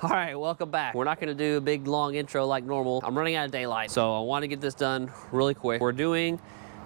All right, welcome back. We're not gonna do a big long intro like normal. I'm running out of daylight, so I want to get this done really quick. We're doing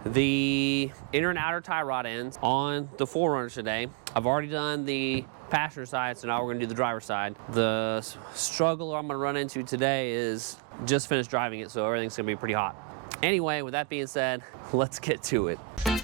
the inner and outer tie rod ends on the 4Runner today. I've already done the passenger side, so now we're gonna do the driver's side. The struggle I'm gonna run into today is just finished driving it, so everything's gonna be pretty hot. Anyway, with that being said, let's get to it. There's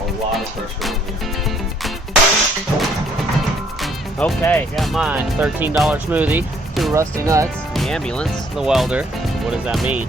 a lot of pressure on here. Okay, got mine. $13 smoothie, 2 rusty nuts, the ambulance, the welder. What does that mean?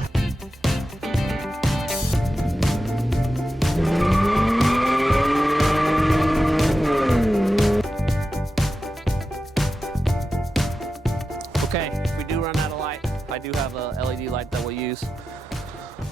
Okay, if we do run out of light, I do have a LED light that we'll use.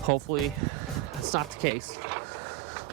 Hopefully, that's not the case,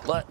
but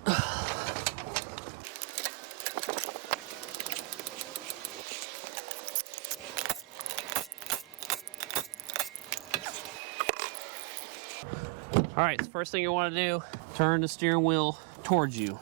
all right, so first thing you want to do, turn the steering wheel towards you.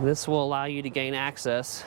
This will allow you to gain access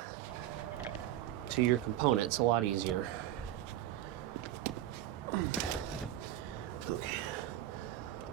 to your components a lot easier. Okay,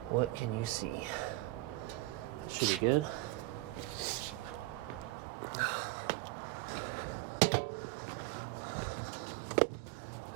what can you see? That should be good.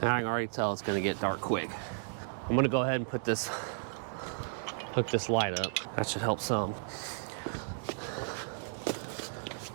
Now I can already tell it's gonna get dark quick. I'm gonna go ahead and hook this light up. That should help some.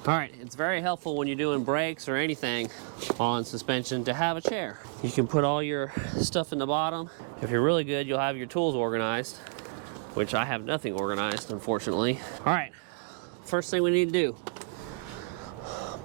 All right, it's very helpful when you're doing brakes or anything on suspension to have a chair. You can put all your stuff in the bottom. If you're really good, you'll have your tools organized, which I have nothing organized, unfortunately. All right, first thing we need to do,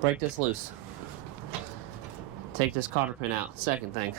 break this loose. Take this cotter pin out. Second thing,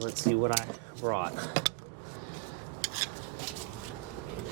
let's see what I brought.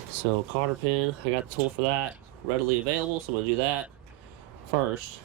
So cotter pin, I got the tool for that readily available, so I'm gonna do that first.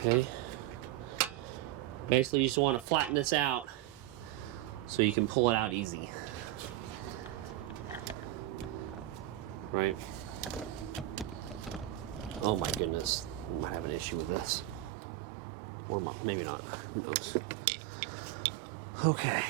Okay. Basically, you just want to flatten this out so you can pull it out easy. Right? Oh my goodness, I might have an issue with this. Or maybe not, who knows. Okay.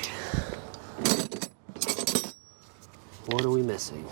What are we missing?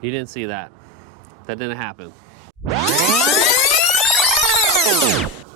You didn't see that. That didn't happen.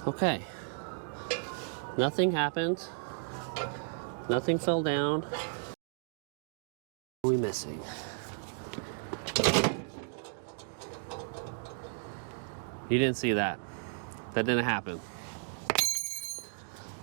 Okay. Nothing happened. Nothing fell down. What are we missing? You didn't see that. That didn't happen.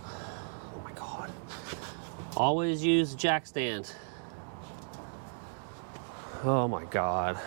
Oh my God. Always use jack stand. Oh my God.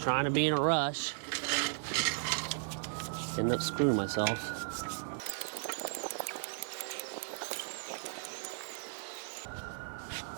Trying to be in a rush. End up screwing myself.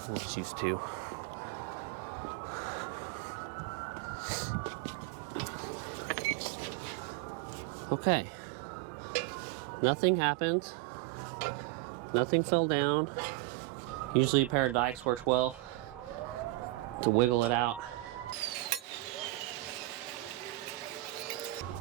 I'm just used to. Okay. Nothing happened. Nothing fell down. Usually a pair of dikes works well to wiggle it out.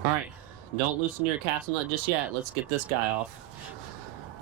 All right, don't loosen your castle nut just yet. Let's get this guy off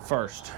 first.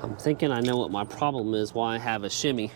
I'm thinking I know what my problem is, why I have a shimmy.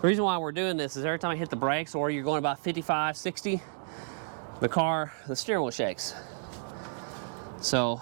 The reason why we're doing this is every time I hit the brakes or you're going about 55, 60, the steering wheel shakes. So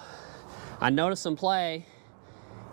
I noticed some play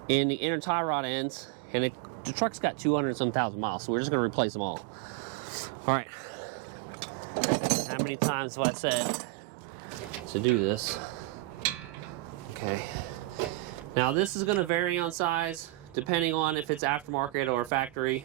in the inner tie rod ends, and the truck's got 200 some thousand miles, so we're just gonna replace them all. All right, how many times have I said to do this? Okay, now this is gonna vary on size depending on if it's aftermarket or factory.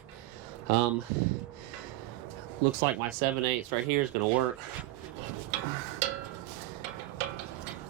looks like my 7/8 right here is going to work.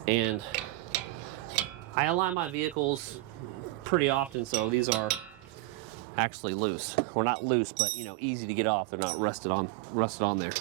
And I align my vehicles pretty often, so these are actually loose. Or not loose, but you know, easy to get off. They're not rusted on there.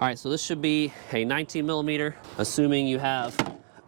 All right, so this should be a 19mm, assuming you have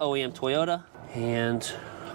OEM Toyota. And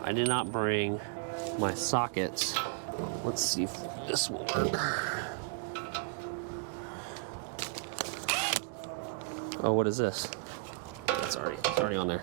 I did not bring my sockets. Let's see if this will work. Oh, what is this? It's already on there.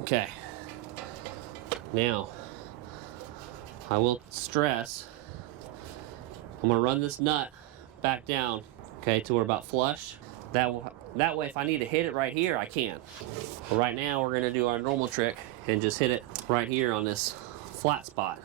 Okay. Now, I will stress, I'm gonna run this nut back down, okay, to where about flush. That way, if I need to hit it right here, I can. But right now, we're gonna do our normal trick and just hit it right here on this flat spot.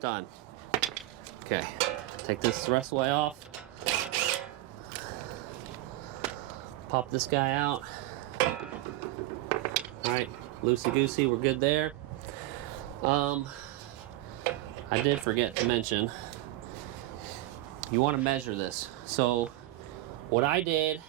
Done. Okay, take this the rest of the way off. Pop this guy out. All right, loosey-goosey, we're good there. I did forget to mention, you want to measure this. So what I did,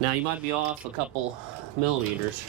now you might be off a couple millimeters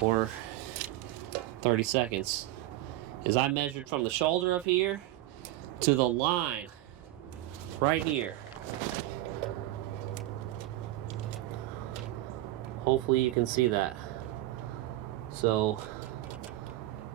or 30 seconds, is I measured from the shoulder up here to the line right here. Hopefully you can see that. So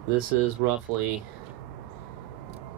this is roughly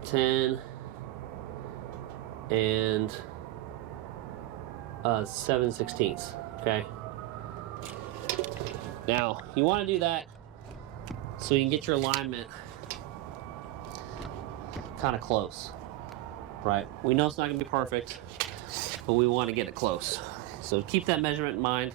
10 and 7/16, okay? Now, you want to do that so you can get your alignment kind of close, right? We know it's not going to be perfect, but we want to get it close. So keep that measurement in mind.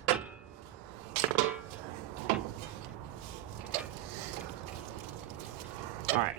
All right,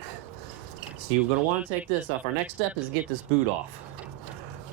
so you're going to want to take this off. Our next step is get this boot off,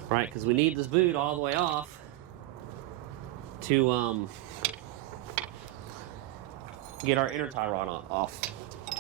right? Because we need this boot all the way off to get our inner tie rod off.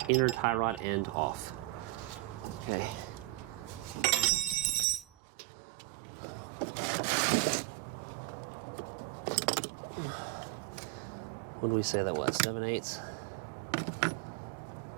Inner tie rod end off. Okay. What do we say that was? 7/8?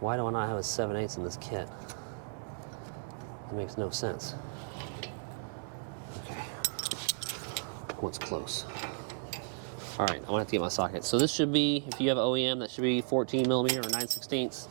Why do I not have a 7/8 in this kit? That makes no sense. Okay. What's close? All right, I'm gonna have to get my socket. So this should be, if you have OEM, that should be 14mm or 9/16.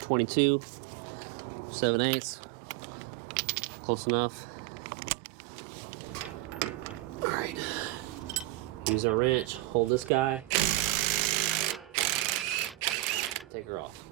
.22, 7/8, close enough. All right, use our wrench, hold this guy, take her off.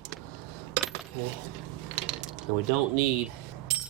Okay, and we don't need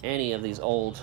any of these old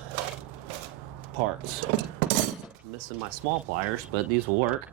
parts. I'm missing my small pliers, but these will work.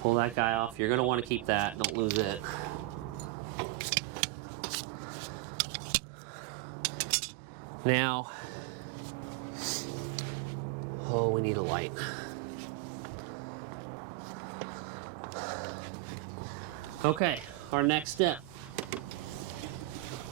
Pull that guy off. You're gonna want to keep that, don't lose it. Now, oh, we need a light. Okay, our next step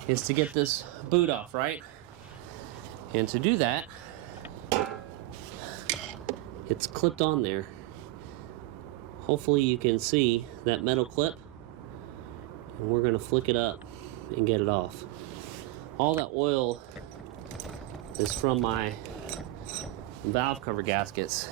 is to get this boot off, right? And to do that, it's clipped on there. Hopefully you can see that metal clip, and we're gonna flick it up and get it off. All that oil is from my valve cover gaskets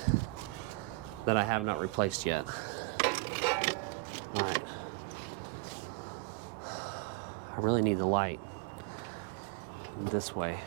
that I have not replaced yet. All right. I really need the light this way.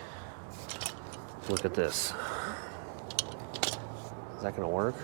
Look at this. Is that gonna work?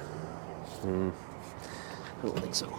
I don't think so.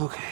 Okay.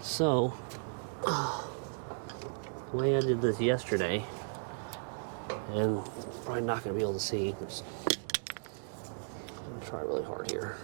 So, the way I did this yesterday, and probably not gonna be able to see. I'm gonna try really hard here.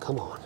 Come on.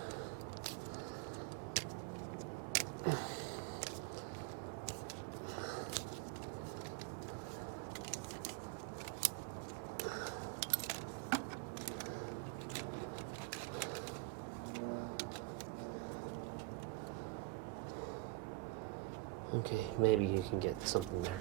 Okay, maybe you can get something there.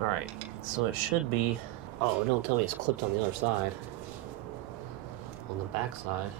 All right, so it should be, oh, don't tell me it's clipped on the other side. On the back side.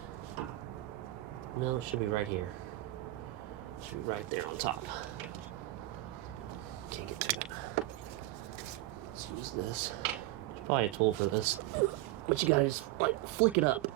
No, it should be right here. It should be right there on top. Can't get to it. Let's use this. There's probably a tool for this. But you gotta just, like, flick it up.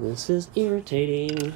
This is irritating.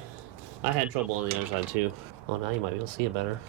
I had trouble on the other side too. Oh, now you might be able to see it better.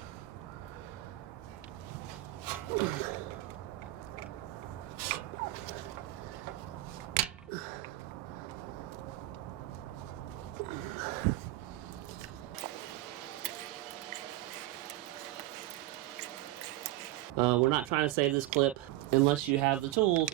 We're not trying to save this clip unless you have the tool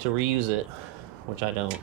to reuse it, which I don't.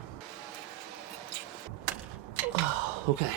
Okay,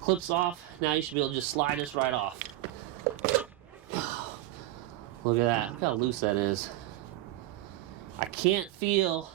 clip's off. Now you should be able to just slide this right off. Look at that, look how loose that is. I can't feel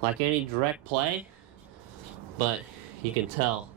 like any direct play, but you can tell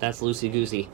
that's loosey-goosey.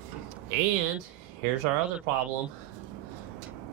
And here's our other problem,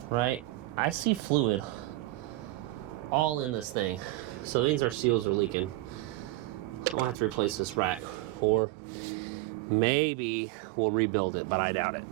right? I see fluid all in this thing. So these our seals are leaking. I'll have to replace this rack, or maybe we'll rebuild it, but I doubt it.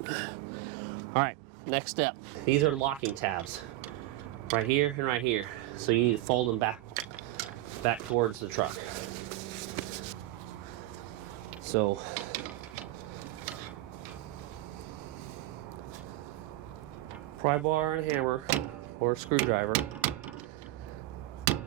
All right, next step. These are locking tabs, right here and right here. So you need to fold them back towards the truck. So pry bar and hammer, or a screwdriver. And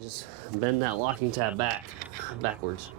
just bend that locking tab backwards.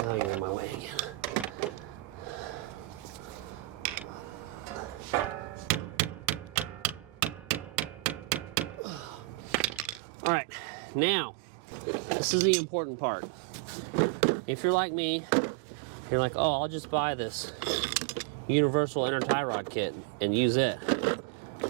Now you're in my way again. All right, now, this is the important part. If you're like me, you're like, oh, I'll just buy this universal inner tie rod kit and use it,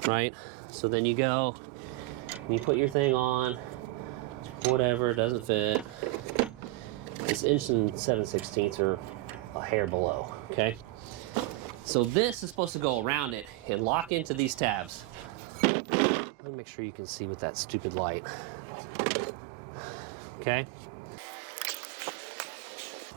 right? So then you go and you put your thing on, whatever, it doesn't fit. It's 1 7/16 or a hair below, okay? So this is supposed to go around it and lock into these tabs. Let me make sure you can see with that stupid light. Okay?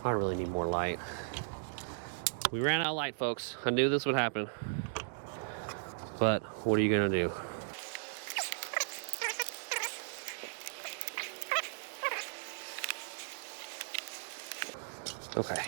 I really need more light. We ran out of light, folks. I knew this would happen. But what are you gonna do? Okay,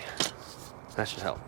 that should help.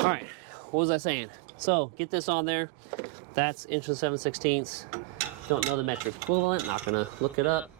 All right, what was I saying? So get this on there. That's 1 7/16. Don't know the metric equivalent, not gonna look it up.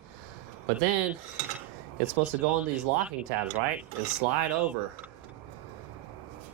But then it's supposed to go on these locking tabs, right? And slide over.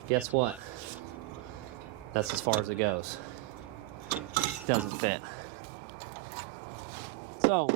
Guess what? That's as far as it goes. Doesn't fit. So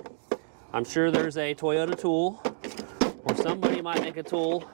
I'm sure there's a Toyota tool, or somebody might make a tool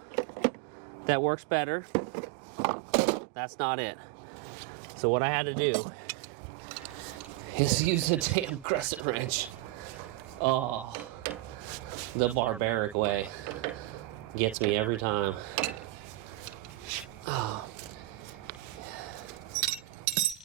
that works better. That's not it. So what I had to do is use a damn crescent wrench. Oh, the barbaric way gets me every time. Oh.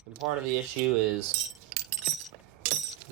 And part of the issue is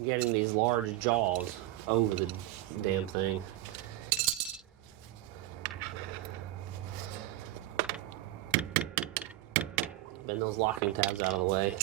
getting these large jaws over the damn thing. Bend those locking tabs out of the way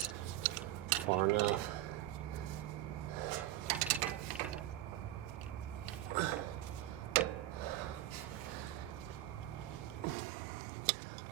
far enough.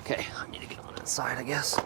Okay, I need to get on that side, I guess.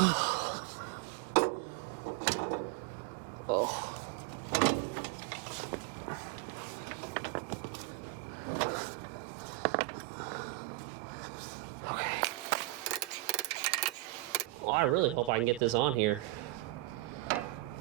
Oh. Okay. Well, I really hope I can get this on here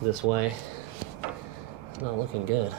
this way. It's not looking good.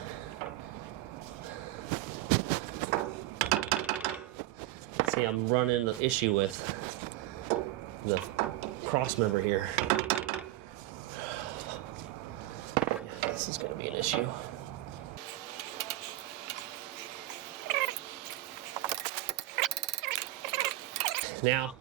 See, I'm running the issue with the cross member here. This is going to be an issue. Now,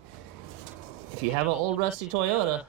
if you have an old rusty Toyota,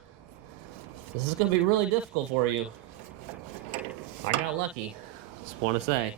this is going to be really difficult for you. I got lucky, just want to say.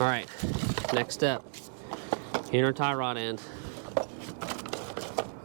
All right, next step, inner tie rod end. I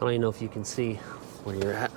don't even know if you can see where you're at.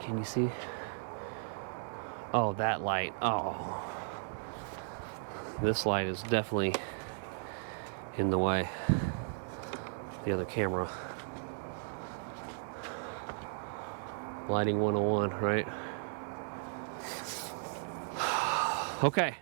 Can you see? Oh, that light, oh. This light is definitely in the way. The other camera. Lighting 101, right? Okay,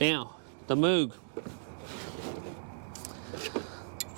now the Moog.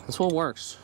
This one works.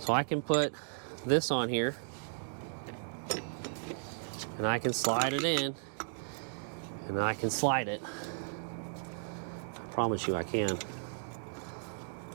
So I can put this on here and I can slide it in and I can slide it. I promise you I can.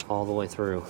All the way through.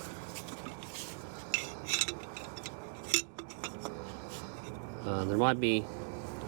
There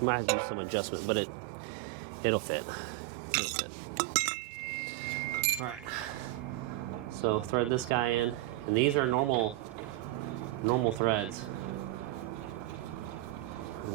might have to do some adjustment, but it'll fit. It'll fit. All right. So thread this guy in, and these are normal threads.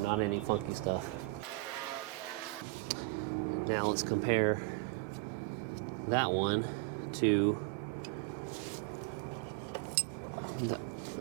Not any funky stuff. Now let's compare that one to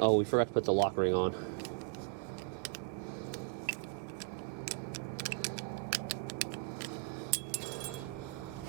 oh, we forgot to put the lock ring on.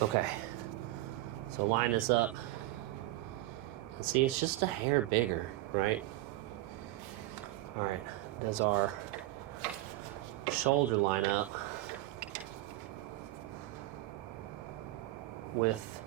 Okay, so line this up. And see, it's just a hair bigger, right? All right, does our shoulder line up with,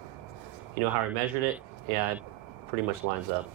you know how I measured it? Yeah, it pretty much lines up.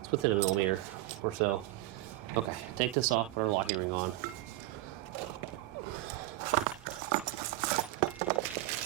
It's within a millimeter or so. Okay, take this off, put our locking ring on.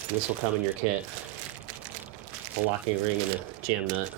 This will come in your kit. A locking ring and a jam nut.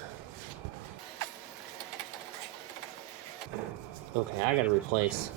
Okay, I gotta replace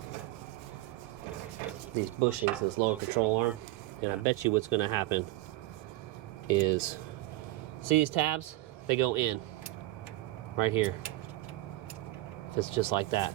these bushings, this lower control arm. And I bet you what's gonna happen is, see these tabs? They go in, right here. It's just like that.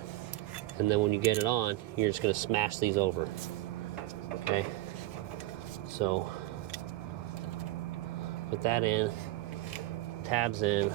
And then when you get it on, you're just gonna smash these over. Okay? So, put that in, tabs in,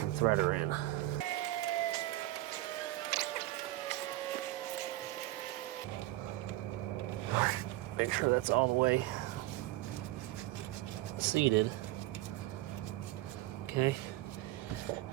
and thread her in. All right, make sure that's all the way seated. Okay,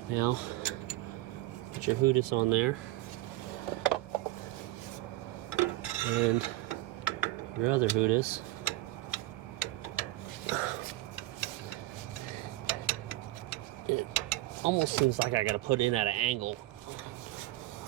now put your hoodus on there, and your other hoodus. It almost seems like I gotta put it in at an angle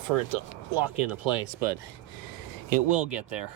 for it to lock into place, but it will get there.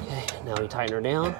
Okay, now we tighten her down.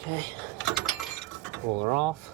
Okay, pull her off.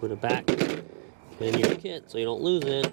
Put it back in your kit so you don't lose it.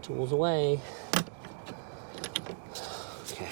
Tools away. Okay.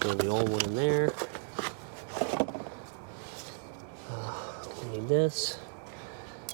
Throw the old one in there. We need this.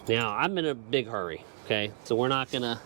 Now, I'm in a big hurry, okay? So we're not gonna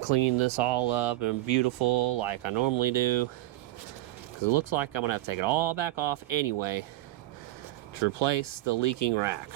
clean this all up and beautiful like I normally do, because it looks like I'm gonna have to take it all back off anyway to replace the leaking rack.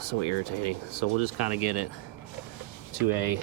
So irritating. So we'll just kind of get it to a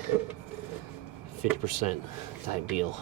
50% type deal.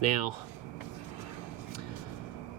Now,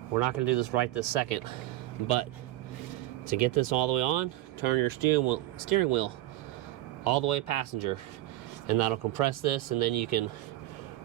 we're not going to do this right this second, but to get this all the way on, turn your steering wheel all the way passenger, and that'll compress this, and then you can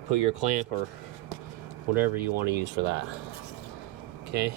put your clamp or whatever you want to use for that. Okay,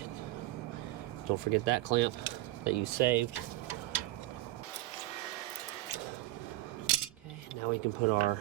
Don't forget that clamp that you saved. Okay, now we can put our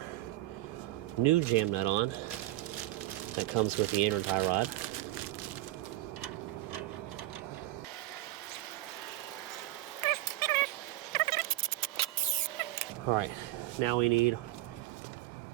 new jam nut on that comes with the inner tie rod. All right, now we need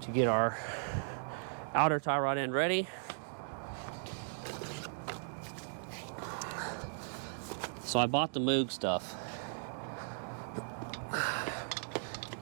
to get our outer tie rod end ready. So I bought the Moog stuff.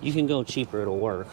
You can go cheaper, it'll work.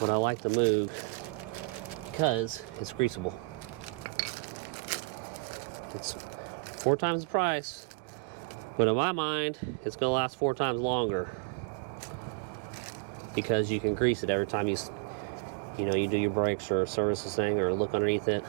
But I like the Moog because it's greasable. It's 4 times the price, but in my mind, it's gonna last 4 times longer because you can grease it every time you do your brakes or service this thing or look underneath it.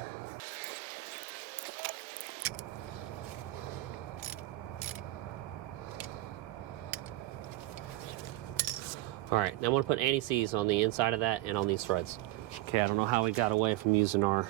All right, now I'm gonna put anti-seize on the inside of that and on these threads. Okay, I don't know how we got away from using our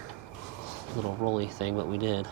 little rolly thing, but we did.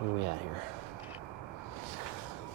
Where are we at here?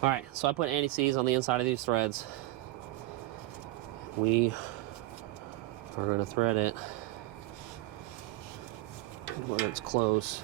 All right, so I put anti-seize on the inside of these threads. We are gonna thread it where it's close.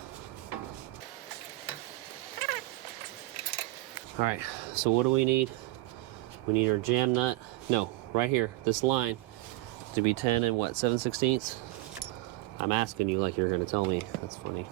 All right, so what do we need? We need our jam nut. No, right here, this line to be 10 and what, 7/16? I'm asking you like you're gonna tell me. That's funny.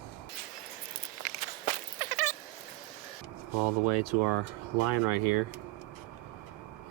All the way to our line right here.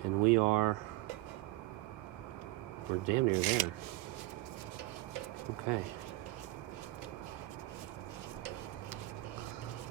And we're damn near there. Okay.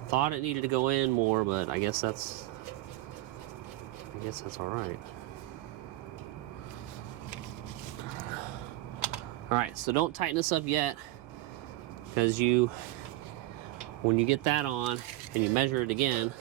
Thought it needed to go in more, but I guess that's all right. All right, so don't tighten this up yet, because when you get that on and you measure it again,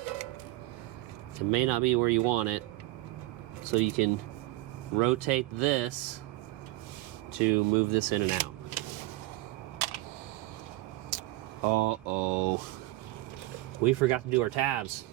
it may not be where you want it. So you can rotate this to move this in and out. Uh-oh. We forgot to do our tabs.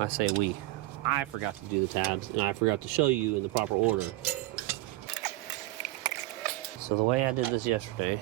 I say we. I forgot to do the tabs, and I forgot to show you in the proper order. So the way I did this yesterday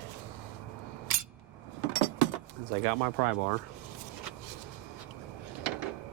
is I got my pry bar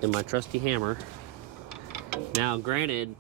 and my trusty hammer. Now, granted,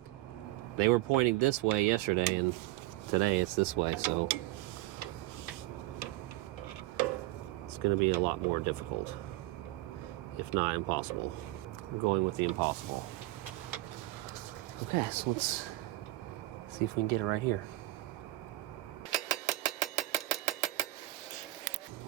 they were pointing this way yesterday, and today it's this way, so it's going to be a lot more difficult, if not impossible. I'm going with the impossible. Okay, so let's see if we can get it right here.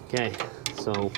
Okay, so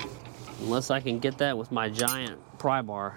unless I can get that with my giant pry bar,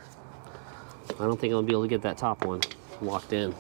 I don't think I'll be able to get that top one locked in.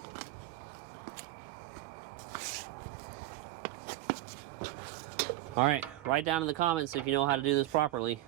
All right, write down in the comments if you know how to do this properly.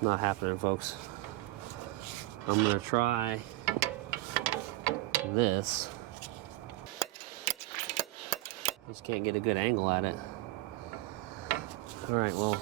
Not happening, folks. I'm gonna try this. Just can't get a good angle at it. All right, well,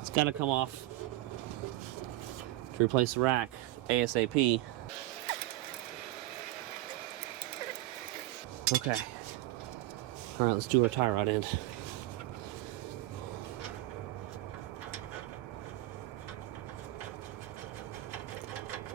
it's gotta come off to replace the rack ASAP. Okay. All right, let's do our tie rod end.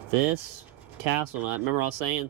This castle nut, remember I was saying,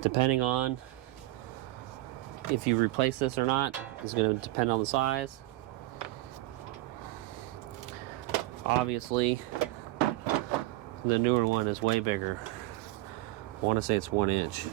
depending on if you replace this or not, is going to depend on the size. Obviously, the newer one is way bigger. I want to say it's 1 inch.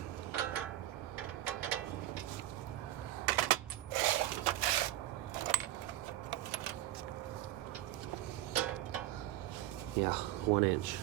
Yeah, 1 inch.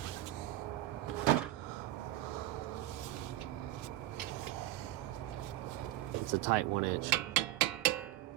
It's a tight 1 inch.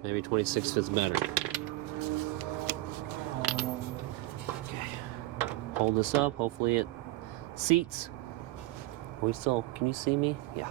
Maybe 26 fits better. Okay. Hold this up. Hopefully it seats. Can you see me? Yeah.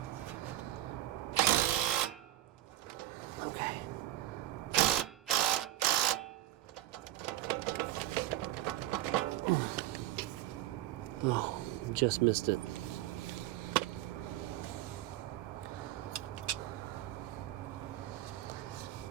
just missed it.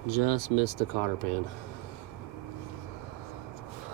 Just missed the cotter pan.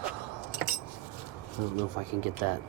I don't know if I can get that.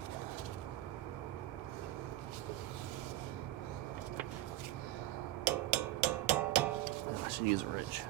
I should use a wrench.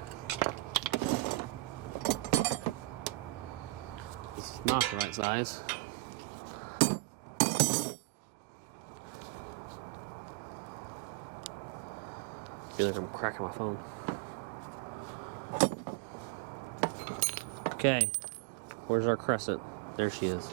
This is not the right size. I feel like I'm cracking my phone. Okay, where's our crescent? There she is.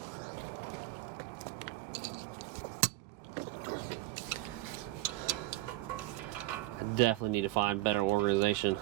I definitely need to find better organization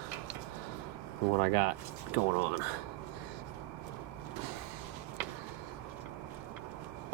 than what I got going on.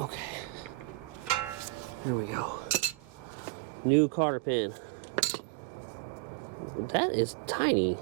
Okay, here we go. New cotter pin. That is tiny.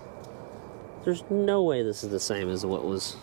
There's no way this is the same as what was.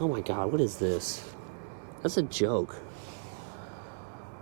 Oh my God, what is this? That's a joke.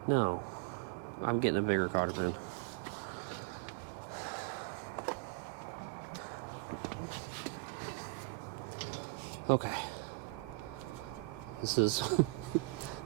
No, I'm getting a bigger cotter pin. Okay. This is,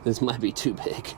this might be too big.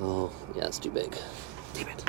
Oh, yeah, it's too big. Damn it.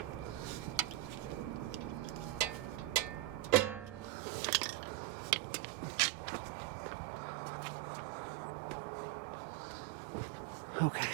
Okay.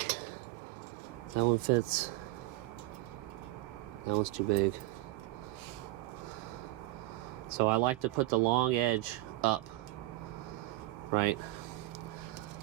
That one fits. That one's too big. So I like to put the long edge up, right?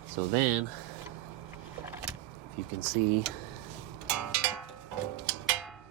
So then, if you can see,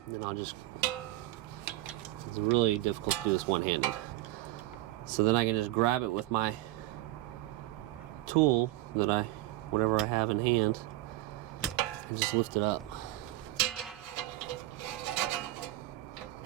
then I'll just, it's really difficult to do this one-handed. So then I can just grab it with my tool that whatever I have in hand, and just lift it up.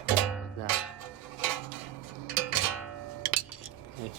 Like that. Okay.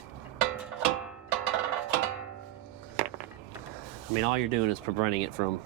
I mean, all you're doing is preventing it from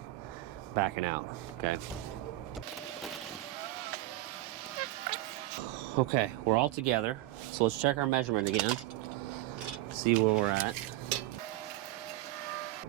backing out, okay? Okay, we're all together. So let's check our measurement again. See where we're at.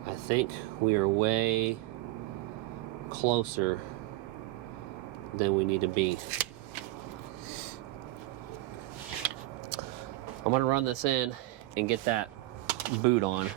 I think we are way closer than we need to be. I'm gonna run this in and get that boot on.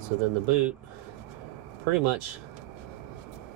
So then the boot pretty much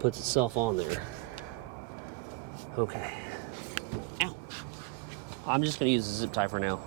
puts itself on there. Okay. Ow. I'm just gonna use a zip tie for now.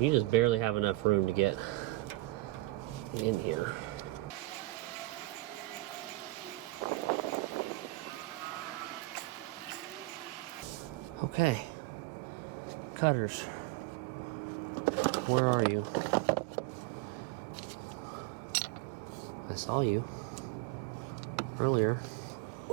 You just barely have enough room to get in here. Okay. Cutters. Where are you? I saw you earlier.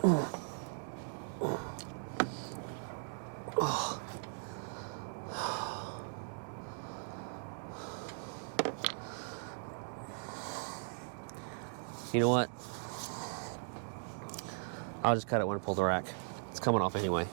Oh. You know what? I'll just cut it when I pull the rack. It's coming off anyway.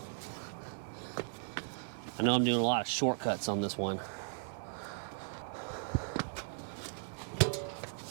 I know I'm doing a lot of shortcuts on this one.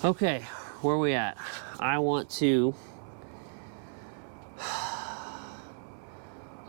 Okay, where are we at? I want to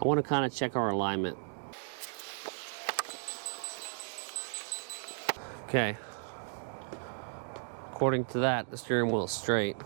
kind of check our alignment. Okay. According to that, the steering wheel is straight.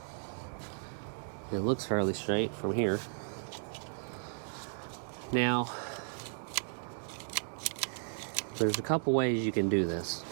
It looks fairly straight from here. Now, there's a couple ways you can do this.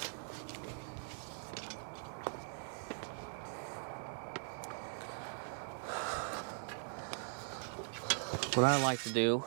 What I like to do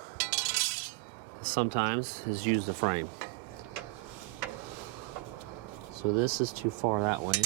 sometimes is use the frame. So this is too far that way.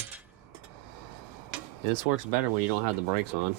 This works better when you don't have the brakes on.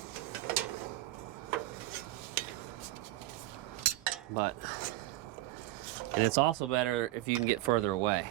And it's also better if you can get further away.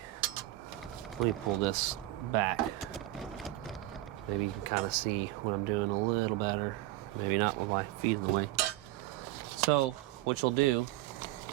Let me pull this back. Maybe you can kind of see what I'm doing a little better. Maybe not with my feet in the way. So, what you'll do,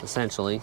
essentially,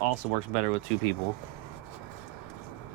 also works better with two people,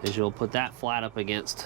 is you'll put that flat up against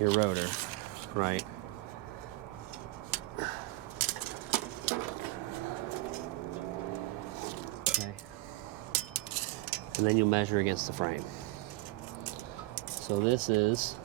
your rotor, right? Okay. And then you'll measure against the frame. So this is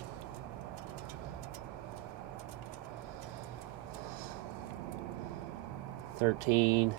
13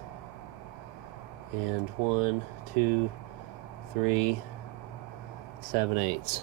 and 1, 2, 3, 7/8.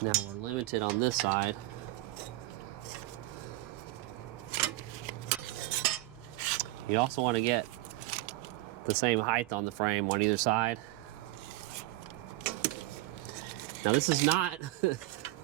Now we're limited on this side. You also want to get the same height on the frame on either side. Now this is not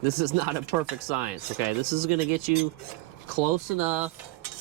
this is not a perfect science, okay? This is going to get you close enough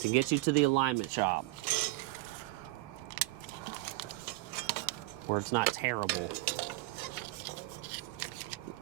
to get you to the alignment shop where it's not terrible.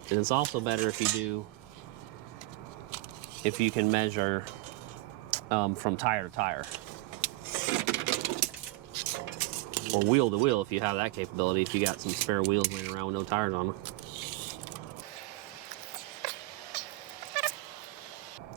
And it's also better if you can measure from tire to tire. Or wheel to wheel if you have that capability, if you got some spare wheels laying around with no tires on them.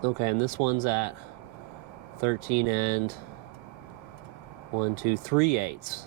Okay, and this one's at 13 and 1, 2, 3/8.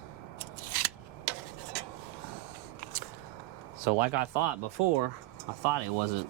So like I thought before, I thought it wasn't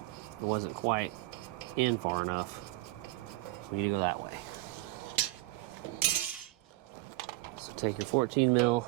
quite in far enough. We need to go that way. So take your 14 mil.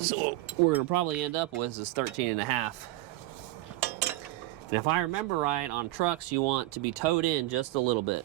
So what we're gonna probably end up with is 13.5. And if I remember right, on trucks, you want to be towed in just a little bit.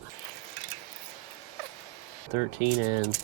13 and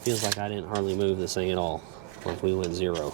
feels like I didn't hardly move this thing at all. Like we went 0.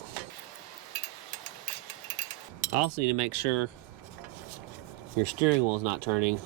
I also need to make sure your steering wheel is not turning.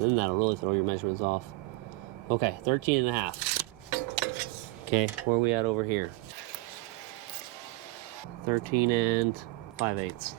Then that'll really throw your measurements off. Okay, 13.5. Okay, where are we at over here? 13 and 5/8.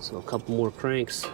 So a couple more cranks.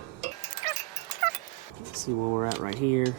Let's see where we're at right here.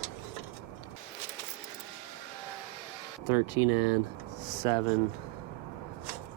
13 and 7.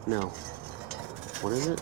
No. What is it?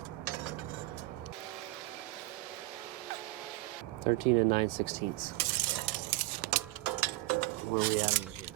13 and 9/16. Where are we at over here?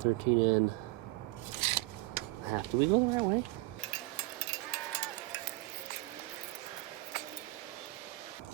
13 and a half. Do we go the right way?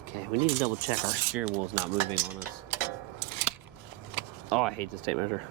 Okay, we need to double check our steering wheel's not moving on us. Oh, I hate this tape measure.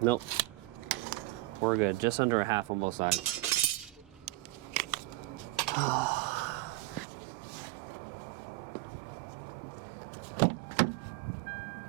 Nope. We're good. Just under a half on both sides.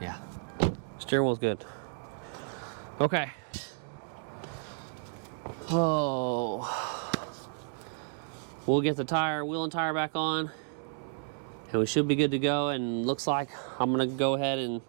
Yeah. Steering wheel's good. Okay. Oh. We'll get the wheel and tire back on, and we should be good to go. And looks like I'm gonna go ahead and,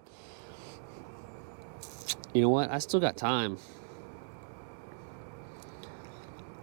you know what? I still got time.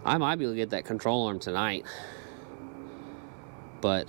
I might be able to get that control arm tonight, but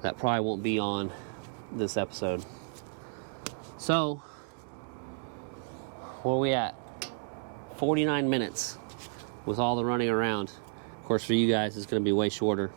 that probably won't be on this episode. So, where are we at? 49 minutes with all the running around. Of course, for you guys, it's going to be way shorter.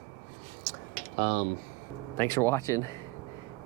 Thanks for watching,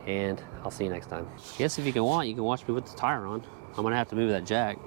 and I'll see you next time. I guess if you can watch me with the tire on. I'm going to have to move that jack.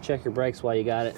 Check your brakes while you got it.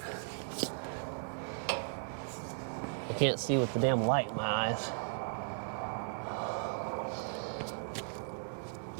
I can't see with the damn light in my eyes.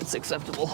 it's acceptable.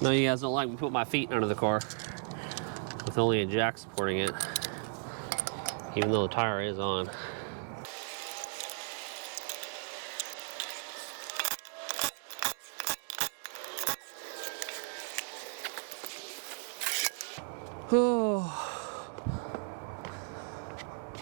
No, you guys don't like me put my feet under the car with only a jack supporting it, even though the tire is on.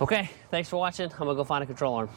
Okay, thanks for watching. I'm gonna go find a control arm.